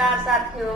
नमस्कार साथियों,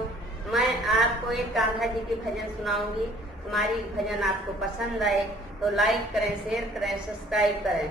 मैं आपको एक कान्हा जी की भजन सुनाऊंगी। हमारी भजन आपको पसंद आए तो लाइक करें, शेयर करें, सब्सक्राइब करें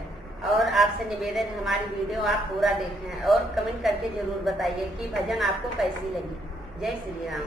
और आपसे निवेदन है हमारी वीडियो आप पूरा देखें और कमेंट करके जरूर बताइए कि भजन आपको कैसी लगी। जय श्री राम।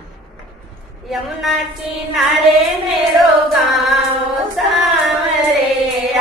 यमुना किनारे मेरो गाँव सांवरे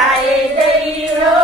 आए जई हो,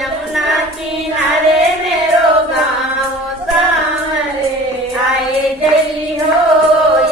यमुना किनारे मेरो गाँव सांवरे आए जई हो,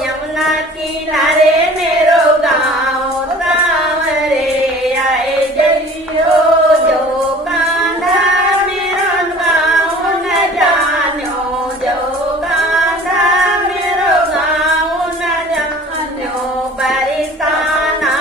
यमुना किनारे मेरो गाँव सांवरे आए जई हो। जो कान्हा मेरो गाँव न जान्यो, जो कान्हा मेरो गाँव न जान्यो, बरसाना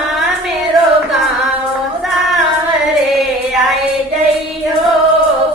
मेरो गाँव सांवरे आए जई हो,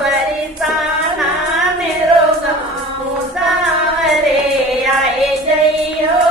बरसाना मेरो गाँव सांवरे आए जई हो,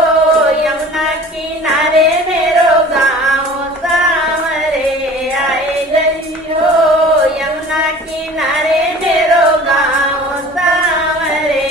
यमुना किनारे मेरो गाँव सांवरे आए जई हो, यमुना किनारे मेरो गाँव सांवरे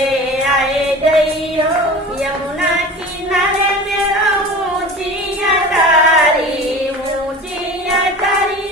आए जई हो। यमुना किनारे मेरो ऊंची अटारी, ऊंची अटारी,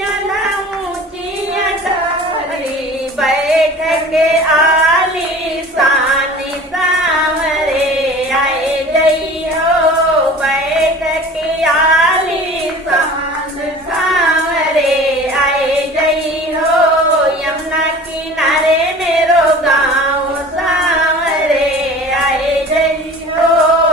ऊंची अटारी बैठ के